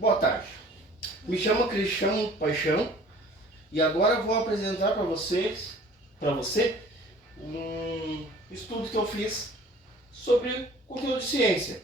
Boa tarde, me chamo Cristiano Paixão e agora eu vou apresentar para você um estudo que eu fiz sobre conteúdo de ciência.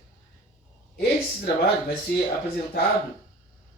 Esse trabalho vai ser apresentado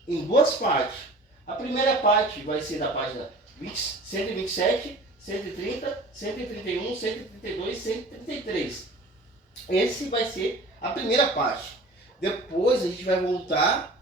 em duas partes. A primeira parte vai ser da página 127, 130, 131, 132, 133. Esse vai ser a primeira parte. Depois a gente vai voltar,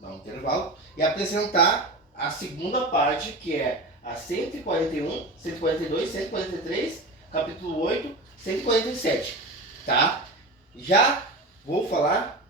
dar um intervalo, e apresentar a segunda parte, que é a 141, 142, 143, capítulo 8, 147, tá? Já vou falar,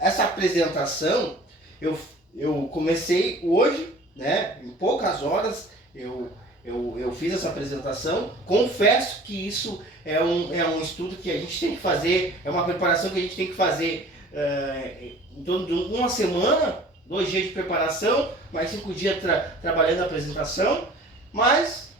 essa apresentação eu comecei hoje, né? Em poucas horas eu fiz essa apresentação. Confesso que isso é um estudo que a gente tem que fazer, é uma preparação que a gente tem que fazer em torno de uma semana, 2 dias de preparação, mais 5 dias trabalhando a apresentação, mas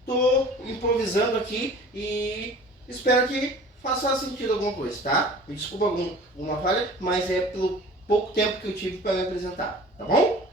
estou improvisando aqui e espero que faça sentido alguma coisa, tá? Me desculpa alguma falha, mas é pelo pouco tempo que eu tive para me apresentar, tá bom?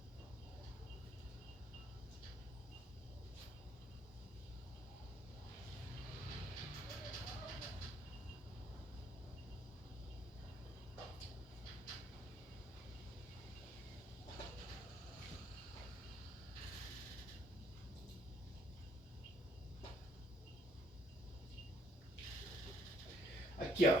Aqui, ó.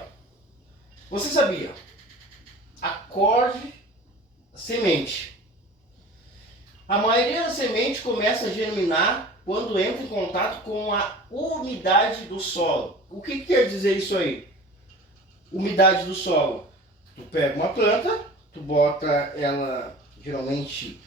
Você sabia? Acorde semente. A maioria da semente começa a germinar quando entra em contato com a umidade do solo. O que quer dizer isso aí? Umidade do solo. Tu pega uma planta, tu bota ela, geralmente,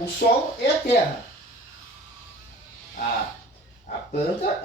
o solo é a terra. A planta,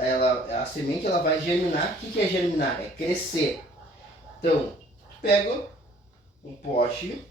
a semente, ela vai germinar. O que é germinar? É crescer. Então, tu pega um pote,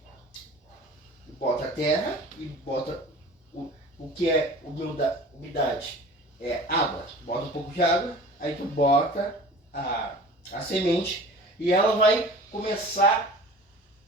bota a terra e bota o que é umidade. É água. Bota um pouco de água, aí tu bota a semente e ela vai começar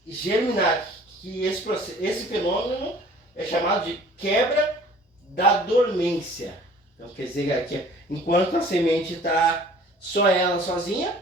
a germinar. Que esse fenômeno é chamado de quebra da dormência. Então quer dizer que enquanto a semente está só ela sozinha,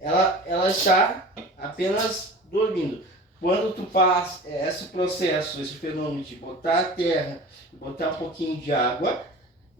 ela está apenas dormindo. Quando tu faz esse processo, esse fenômeno de botar a terra e botar um pouquinho de água,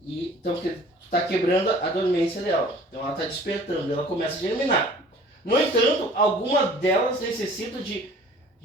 então tu está quebrando a dormência dela. Então ela está despertando, ela começa a germinar. No entanto, algumas delas necessitam de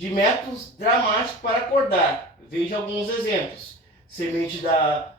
métodos dramáticos para acordar. Veja alguns exemplos. Semente da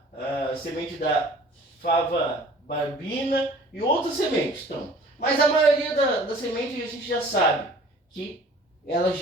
fava barbina e outras sementes. Então, mas a maioria da semente a gente já sabe que ela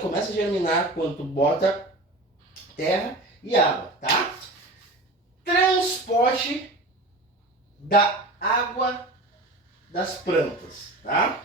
começa a germinar quando tu bota terra e água, tá? Transporte da água das plantas, tá?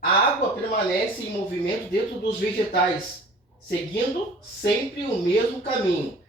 A água permanece em movimento dentro dos vegetais, seguindo sempre o mesmo caminho.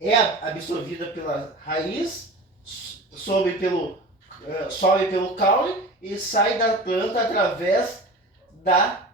É absorvida pela raiz, sobe pelo caule e sai da planta através da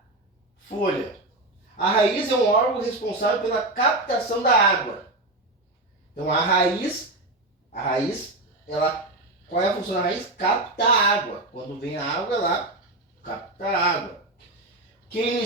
folha. A raiz é um órgão responsável pela captação da água. Então a raiz, qual é a função da raiz? Capta a água. Quando vem a água, ela capta a água. Que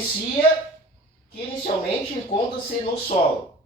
inicialmente encontra-se no solo.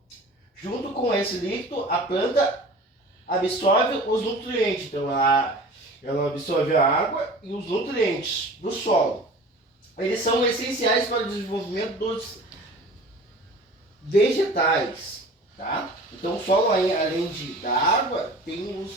Junto com esse líquido, a planta absorve os nutrientes. Então ela absorve a água e os nutrientes do solo. Eles são essenciais para o desenvolvimento dos vegetais, tá? Então o solo, além da água, tem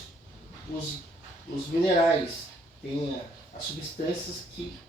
os minerais, tem as substâncias que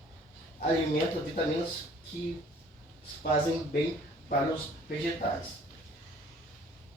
alimentam, vitaminas que fazem bem para os vegetais.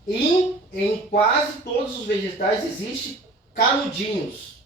E em quase todos os vegetais existem canudinhos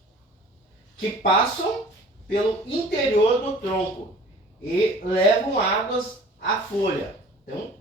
que passam pelo interior do tronco e levam águas à folha. Então,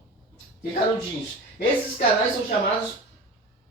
tem canudinhos. Esses canais são chamados,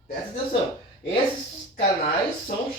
presta atenção, esses canais são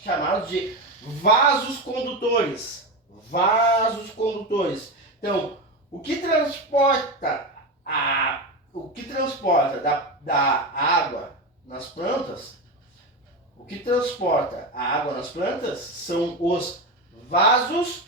chamados de vasos condutores. Vasos condutores. Então, o que transporta da água nas plantas, o que transporta a água nas plantas são os vasos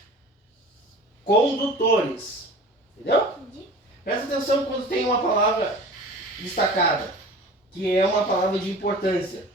condutores. Entendeu? Presta atenção quando tem uma palavra destacada, que é uma palavra de importância.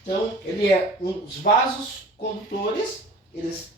Então, ele é os vasos condutores, eles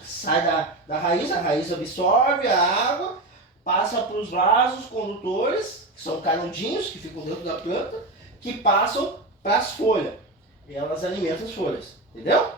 saem da raiz, a raiz absorve a água, passa para os vasos condutores, que são canudinhos que ficam dentro da planta, que passam para as folhas. E elas alimentam as folhas. Entendeu?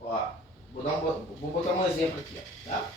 Ó, vou botar um exemplo aqui, ó, tá?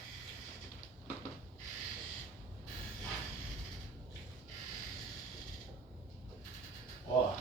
Ó,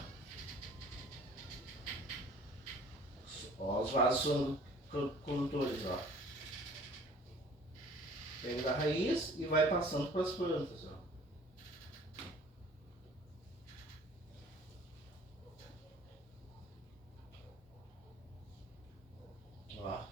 os vasos condutores, ó. Pega da raiz e vai passando para as plantas, ó. Ó.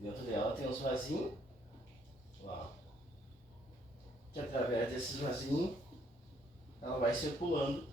Dentro dela tem os vasinhos, ó. Que através desses vasinhos ela vai circulando.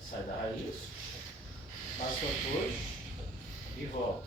Sai da raiz, passa por e volta.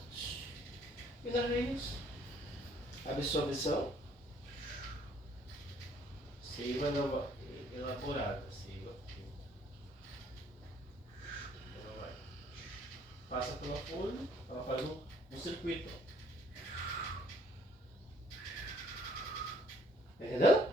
E na raiz, absorção, seiva elaborada, seiva. Ela vai, passa pela folha, ela faz um circuito. Entendeu?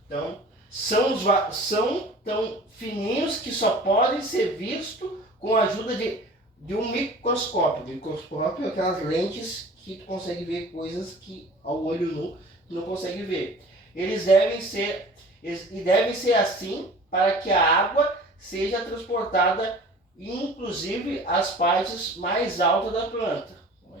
Então, são tão fininhos que só podem ser vistos com a ajuda de um microscópio. Microscópio é aquelas lentes que tu consegue ver coisas que ao olho nu tu não consegue ver. Eles devem ser assim para que a água seja transportada, inclusive as partes mais altas da planta. Como a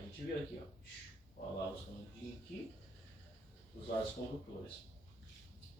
gente viu aqui, ó. Olha lá os canudinhos aqui, os vasos condutores.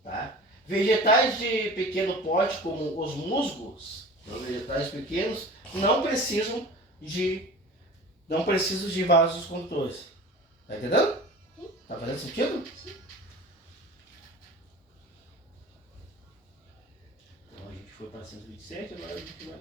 Tá? Vegetais de pequeno porte, como os musgos, os vegetais pequenos, não precisam de vasos condutores. Tá entendendo? Tá fazendo sentido? Sim. Então a gente foi para 127, agora a gente vai.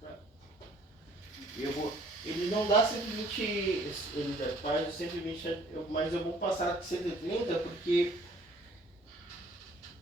Tá. Ele não dá 120, ele dá página 120, mas eu vou passar de 130 porque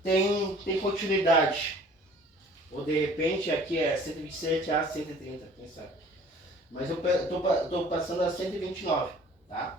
tem continuidade. Ou de repente aqui é 127 a 130, quem sabe. Mas eu tô passando a 129, tá?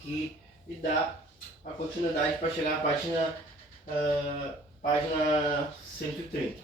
Que e dá a continuidade para chegar na página 130.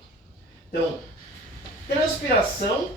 Então, transpiração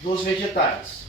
dos vegetais.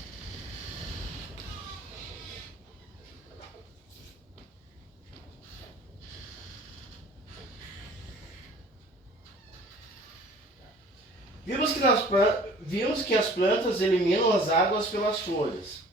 Vimos que as plantas eliminam as águas pelas folhas.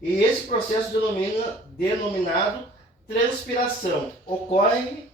E esse processo denominado transpiração ocorre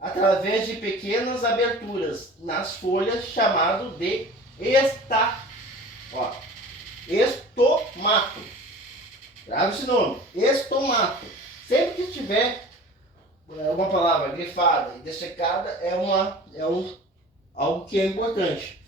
através de pequenas aberturas nas folhas, chamado de estomato. Grave esse nome, estomato. Sempre que tiver uma palavra grifada e dessecada, algo que é importante.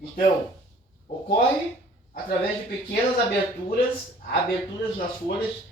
Então, ocorre através de pequenas aberturas nas folhas,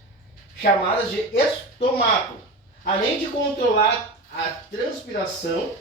chamadas de estomato. Além de controlar a transpiração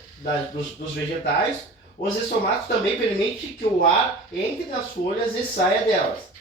dos vegetais, os estomatos também permitem que o ar entre nas folhas e saia delas.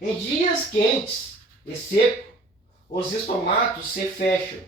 Em dias quentes e secos, os estomatos se fecham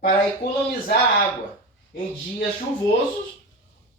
para economizar água. Em dias chuvosos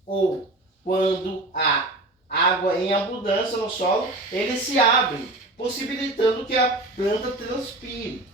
ou quando há água em abundância no solo, eles se abrem possibilitando que a planta transpire.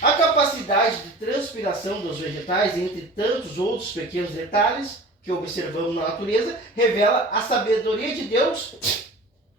A capacidade de transpiração dos vegetais, entre tantos outros pequenos detalhes que observamos na natureza, revela a sabedoria de Deus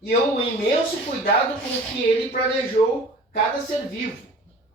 e o imenso cuidado com que ele planejou cada ser vivo.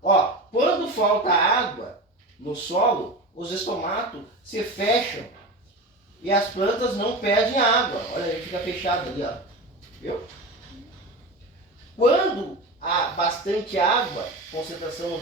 Ó, quando falta água no solo, os estomatos se fecham e as plantas não perdem água. Olha, ele fica fechado ali, ó. Viu? Quando há bastante água, concentração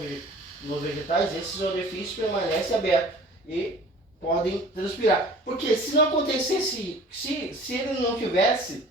nos vegetais, esses orifícios permanecem abertos e podem transpirar. Porque se não acontecesse, se ele não tivesse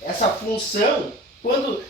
essa função, quando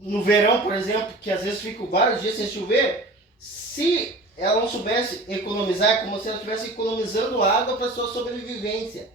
no verão, por exemplo, que às vezes fica vários dias sem chover, se ela não soubesse economizar, é como se ela estivesse economizando água para sua sobrevivência.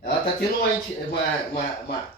Ela está tendo uma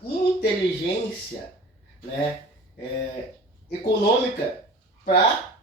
inteligência, né, econômica para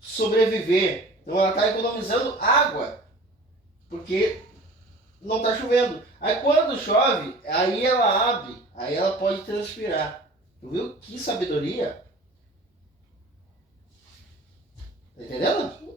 sobreviver. Então ela está economizando água, porque não está chovendo. Aí quando chove, aí ela abre, aí ela pode transpirar. Tu viu que sabedoria? Tá entendendo?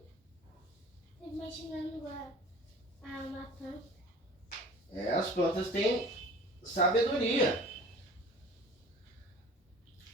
Tô imaginando uma planta. As plantas têm sabedoria.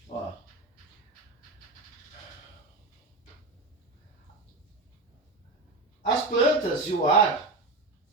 Ó. As plantas e o ar.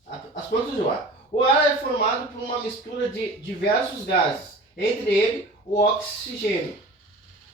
As plantas e o ar. O ar é formado por uma mistura de diversos gases, entre eles o oxigênio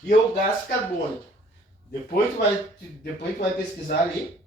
e o gás carbônico. Depois tu vai pesquisar ali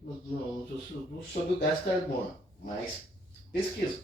sobre o gás carbônico. Mas pesquisa.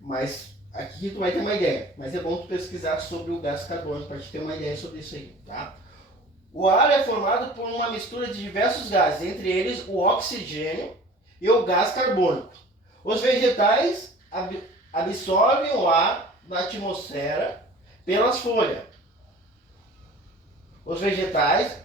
Mas aqui tu vai ter uma ideia. Mas é bom tu pesquisar sobre o gás carbônico para te ter uma ideia sobre isso aí, tá? O ar é formado por uma mistura de diversos gases, entre eles o oxigênio e o gás carbônico. Os vegetais absorvem o ar da atmosfera pelas folhas. Os vegetais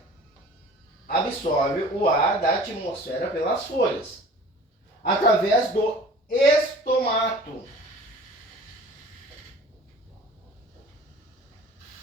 absorvem o ar da atmosfera pelas folhas, através do estomato.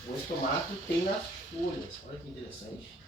O estomato tem nas folhas. Olha que interessante.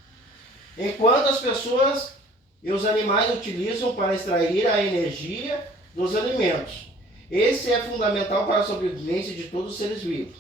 Enquanto as pessoas e os animais utilizam para extrair a energia dos alimentos. Esse é fundamental para a sobrevivência de todos os seres vivos.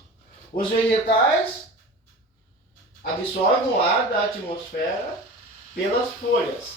Os vegetais absorvem o ar da atmosfera pelas folhas,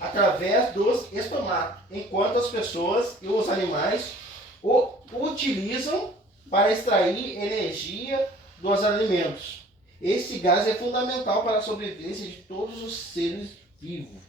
através dos estomatos, enquanto as pessoas e os animais o utilizam para extrair energia dos alimentos. Esse gás é fundamental para a sobrevivência de todos os seres vivos.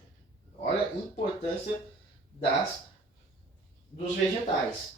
Olha a importância dos vegetais.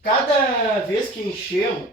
Cada vez que enchemos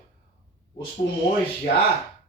os pulmões de ar,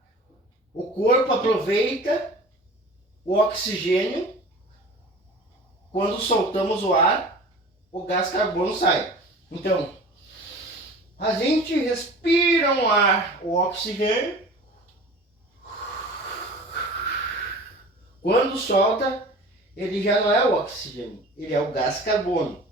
o corpo aproveita o oxigênio. Quando soltamos o ar, o gás carbono sai. Então, a gente respira um ar, o oxigênio. Quando solta, ele já não é o oxigênio, ele é o gás carbono.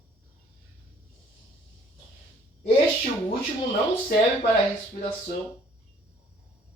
Este último não serve para a respiração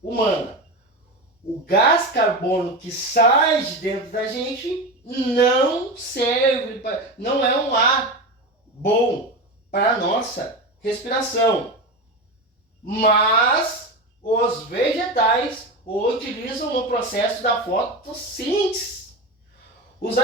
humana. O gás carbono que sai de dentro da gente não serve para, não é um ar bom para a nossa respiração. Mas os vegetais o utilizam no processo da fotossíntese. Os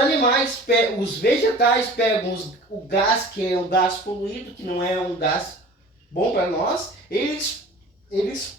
vegetais pegam o gás, que é um gás poluído, que não é um gás bom para nós, eles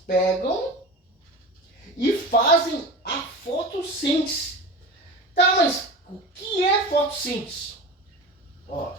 pegam e fazem a fotossíntese. Tá, mas o que é fotossíntese? Ó,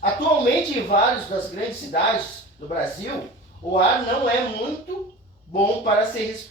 atualmente em várias das grandes cidades do Brasil, o ar não é muito bom para ser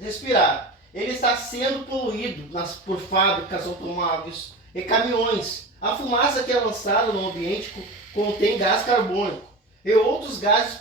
respirado. Ele está sendo poluído por fábricas, automóveis e caminhões. A fumaça que é lançada no ambiente contém gás carbônico e outros gases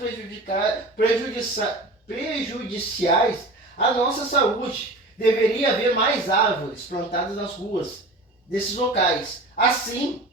prejudiciais à nossa saúde. Deveria haver mais árvores plantadas nas ruas desses locais. Assim,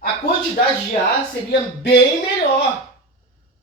a quantidade de ar seria bem melhor,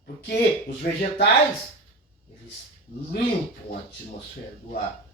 porque os vegetais, eles limpam a atmosfera do ar.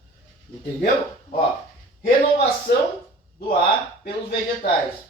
Entendeu? Ó, renovação do ar pelos vegetais.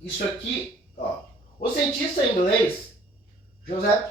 Isso aqui, ó. O cientista inglês Joseph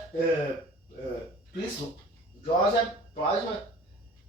Plasma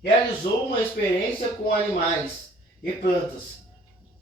realizou uma experiência com animais e plantas.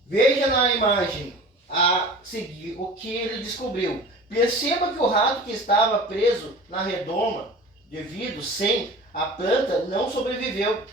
Veja na imagem a seguir o que ele descobriu. Perceba que o rato que estava preso na redoma devido sem a planta não sobreviveu.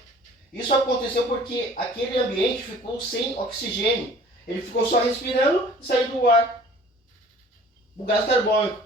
Isso aconteceu porque aquele ambiente ficou sem oxigênio. Ele ficou só respirando e saindo do ar. O gás carbônico.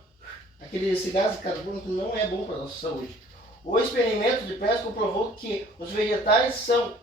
Esse gás carbônico não é bom para a nossa saúde. O experimento de Prescott comprovou que os vegetais são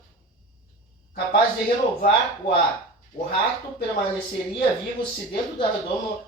capazes de renovar o ar. O rato permaneceria vivo se dentro da redoma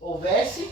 houvesse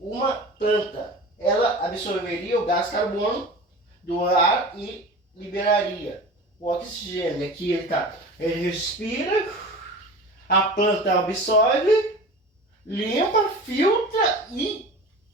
uma planta. Ela absorveria o gás carbono do ar e liberaria o oxigênio. Aqui ele respira, a planta absorve, limpa, filtra e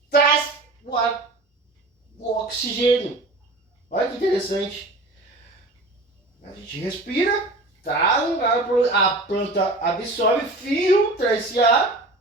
traz o oxigênio. Olha que interessante. A gente respira, traz a planta absorve, filtra esse ar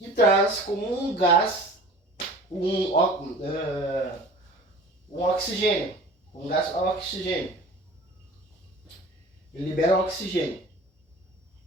e traz como um gás, um oxigênio. Um gás oxigênio. Ele libera o oxigênio.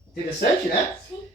Interessante, né? Sim.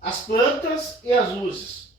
As plantas e as luzes.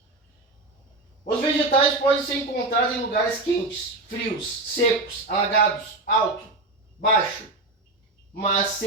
Os vegetais podem ser encontrados em lugares quentes, frios, secos, alagados, alto, baixo, mas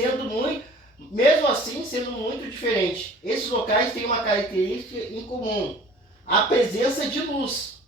mesmo assim sendo muito diferente. Esses locais têm uma característica em comum: a presença de luz.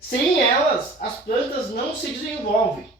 Sem elas, as plantas não se desenvolvem.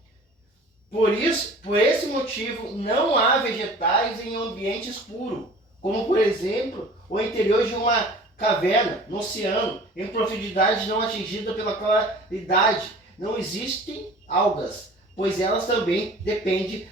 Por esse motivo, não há vegetais em ambiente escuro, como por exemplo o interior de uma caverna no oceano, em profundidade não atingida pela claridade. Não existem algas, pois elas também dependem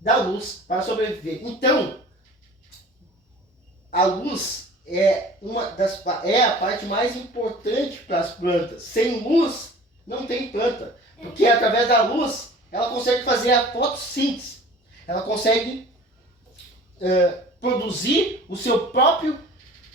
da luz para sobreviver. Então, a luz é a parte mais importante para as plantas. Sem luz, não tem planta, porque através da luz ela consegue fazer a fotossíntese. Ela consegue produzir o seu próprio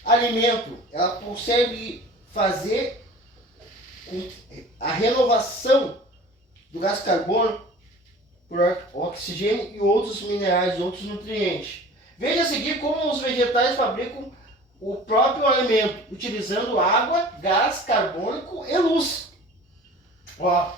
alimento. Ela consegue fazer a renovação do gás carbono por oxigênio e outros minerais, outros nutrientes. Veja a seguir como os vegetais fabricam o próprio alimento, utilizando água, gás carbônico e luz. Ó,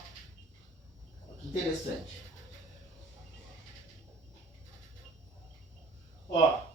que interessante. Ó,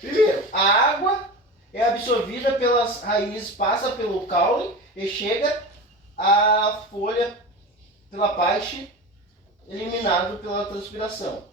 primeiro, a água é absorvida pelas raízes, passa pelo caule e chega à folha pela parte eliminado pela transpiração.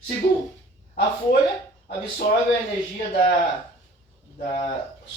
Segundo, a folha absorve a energia da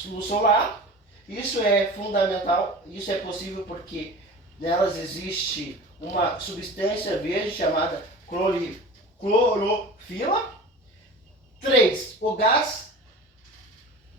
luz solar. Isso é fundamental, isso é possível porque nelas existe uma substância verde chamada clorofila. 3. O gás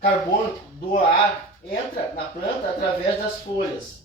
carbônico do ar entra na planta através das folhas.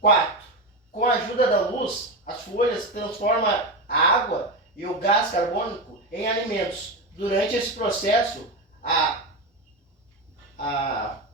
4. Com a ajuda da luz, as folhas transformam a água e o gás carbônico em alimentos. Durante esse processo, a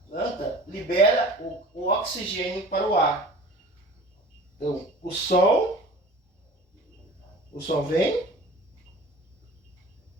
planta libera o oxigênio para o ar. Então, o sol vem,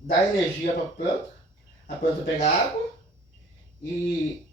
dá energia para a planta pega água e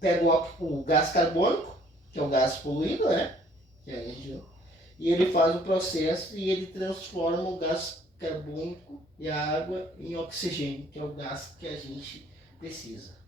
pega o gás carbônico, que é o gás poluído, né? E ele faz o processo e ele transforma o gás carbônico e a água em oxigênio, que é o gás que a gente precisa.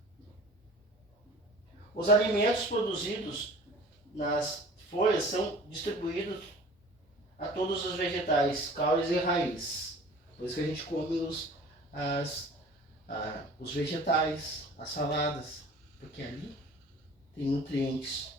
Os alimentos produzidos nas folhas são distribuídos a todos os vegetais, caules e raiz. Por isso que a gente come os vegetais, as saladas, porque ali tem nutrientes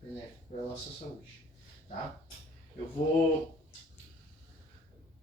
benéficos para a nossa saúde. Tá? Eu vou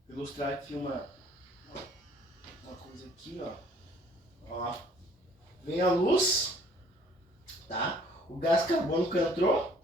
ilustrar aqui uma coisa aqui, ó. Vem a luz, tá? O gás carbônico entrou,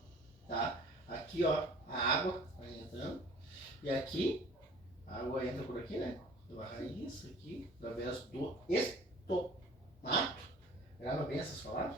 tá? Aqui, ó, a água vai entrando. E aqui, a água entra por aqui, né? Pela raiz, aqui, através do estomato. Grava bem essas palavras.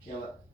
Que ela...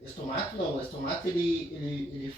Estomato não, o estomato ele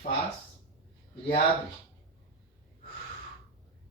abre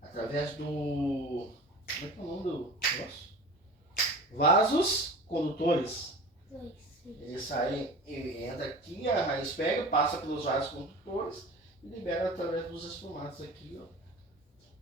através do... Como é que é o nome do negócio? Vasos condutores. Ele sai, ele entra aqui, a raiz pega, passa pelos vasos condutores e libera através dos estomatos aqui, ó.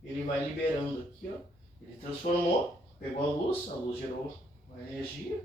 Ele vai liberando aqui, ó. Ele transformou, pegou a luz gerou uma energia,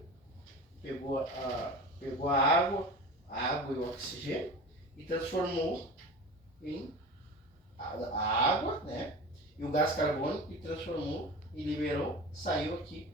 pegou a água e o oxigênio e transformou em a água, né? E o gás carbônico e transformou e liberou, saiu aqui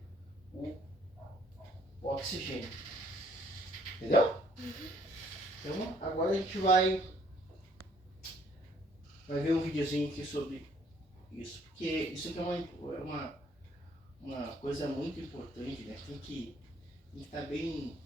o oxigênio. Entendeu? Uhum. Então agora a gente vai ver um videozinho aqui sobre isso, porque isso aqui é uma coisa muito importante, né? Tem que estar bem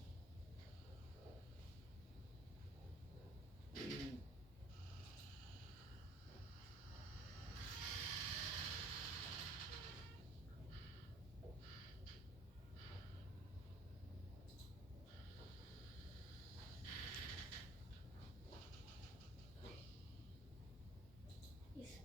Isso.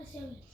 Assim mesmo.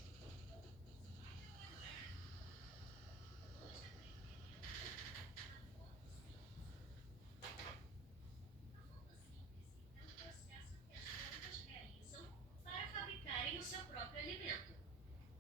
Para fabricarem o seu próprio alimento.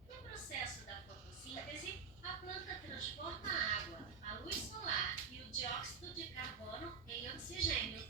No processo da fotossíntese, a planta transforma a água, a luz solar e o dióxido de carbono em oxigênio.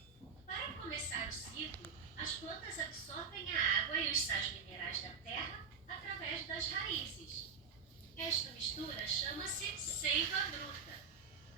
Para começar o ciclo, as plantas absorvem a água e os sais minerais da terra através das raízes. Esta mistura chama-se seiva bruta.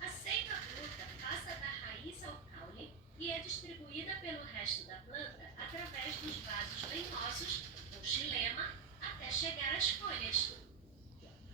A seiva bruta passa da raiz ao caule e é distribuída pelo resto da planta através dos vasos lenhosos, ou xilema, até chegar às folhas.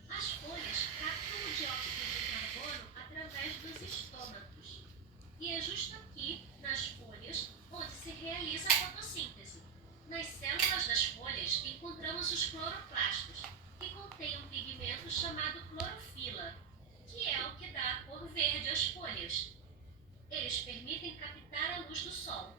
As folhas captam o dióxido de carbono através dos estômatos. E é justo aqui, nas folhas, onde se realiza a fotossíntese. Nas células das folhas encontramos os cloroplastos, que contêm um pigmento chamado clorofila, que é o que dá a cor verde às folhas. Eles permitem captar a luz do sol.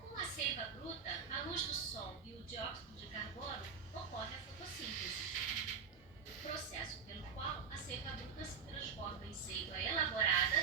Com a seiva bruta, a luz do sol e o dióxido de carbono ocorre a fotossíntese. O processo pelo qual a seiva bruta se transforma em seiva elaborada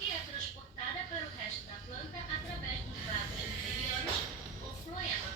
e é transportada para o resto da planta através dos vasos uterianos ou floema.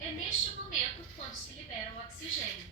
É neste momento quando se libera o oxigênio.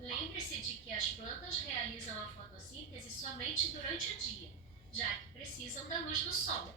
Lembre-se de que as plantas realizam a fotossíntese somente durante o dia, já que precisam da luz do sol.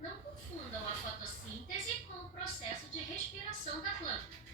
Não confundam a fotossíntese com o processo de respiração da planta.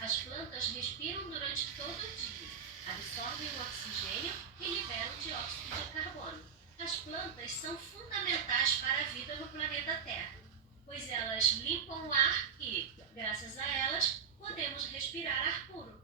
As plantas respiram durante todo o dia, absorvem o oxigênio e liberam o dióxido de carbono. As plantas são fundamentais para a vida no planeta Terra, pois elas limpam o ar e, graças a elas, podemos respirar ar puro.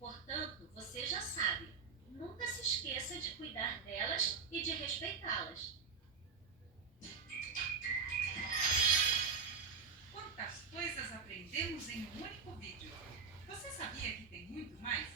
Portanto, você já sabe, nunca se esqueça de cuidar delas e de respeitá-las. Quantas coisas aprendemos em um único vídeo? Você sabia que tem muito mais?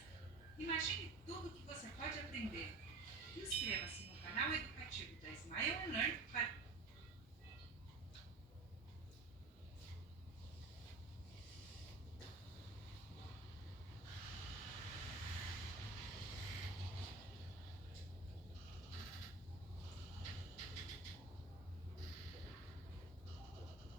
Imagine tudo que você pode aprender. Inscreva-se no canal educativo da Smile and Learn para...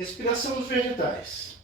Respiração dos vegetais.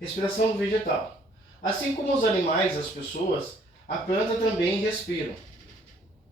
Respiração do vegetal. Assim como os animais, as pessoas, a planta também respiram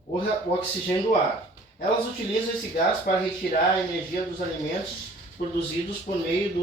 o oxigênio do ar. Elas utilizam esse gás para retirar a energia dos alimentos produzidos por meio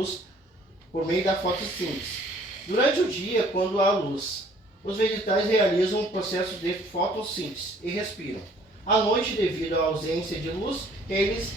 da fotossíntese. Durante o dia, quando há luz, os vegetais realizam um processo de fotossíntese e respiram. À noite, devido à ausência de luz, eles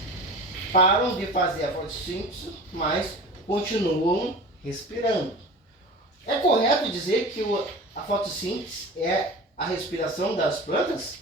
param de fazer a fotossíntese, mas continuam respirando. É correto dizer que a fotossíntese é a respiração das plantas?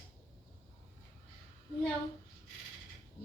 Não.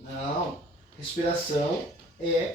Não. Respiração e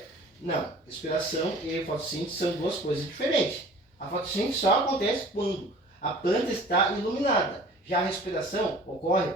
fotossíntese são duas coisas diferentes. A fotossíntese só acontece quando a planta está iluminada. Já a respiração ocorre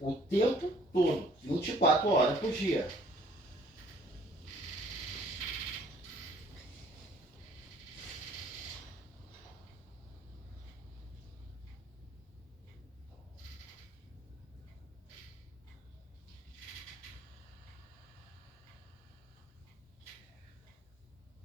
o tempo todo, 24 horas por dia.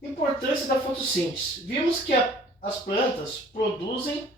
Importância da fotossíntese. Vimos que as plantas produzem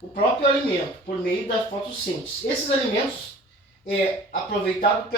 o próprio alimento por meio da fotossíntese. Esses alimentos é aproveitado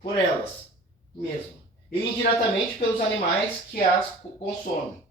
por elas mesmas e indiretamente pelos animais que as consomem.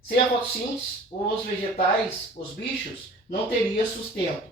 Sem a fotossíntese, os vegetais, os bichos, não teriam sustento.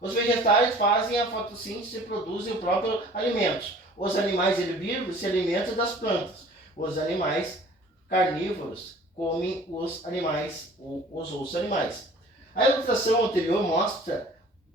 Os vegetais fazem a fotossíntese e produzem o próprio alimento. Os animais herbívoros se alimentam das plantas. Os animais carnívoros comem os outros animais. A ilustração anterior mostra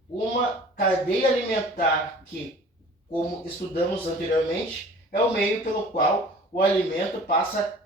uma cadeia alimentar que, como estudamos anteriormente, é o meio pelo qual o alimento passa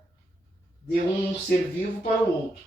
de um ser vivo para o outro.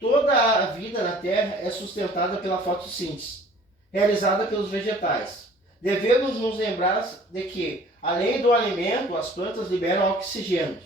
Toda a vida na Terra é sustentada pela fotossíntese, realizada pelos vegetais. Devemos nos lembrar de que, além do alimento, as plantas liberam oxigênio,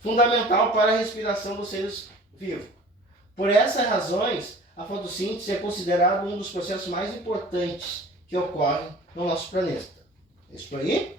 fundamental para a respiração dos seres vivos. Por essas razões, a fotossíntese é considerada um dos processos mais importantes que ocorrem no nosso planeta. Isso aí?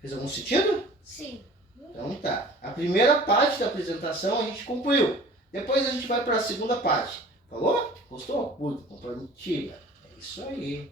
Fez algum sentido? Sim. Então tá. A primeira parte da apresentação a gente concluiu. Depois a gente vai para a segunda parte. Falou? Gostou? Curta, compartilha. É isso aí.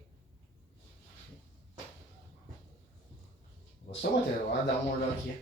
Gostou, Matheus? Vamos dar uma olhada aqui.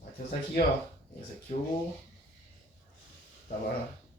Matheus aqui, ó. Esse aqui o...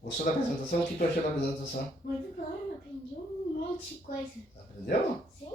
Gostou da apresentação? O que tu achou da apresentação? Muito bom, eu aprendi um monte de coisa. Aprendeu? Sim.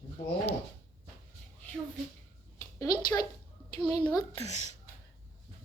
Que bom. Deixa eu ver. 28 minutos.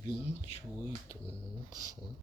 28 minutos.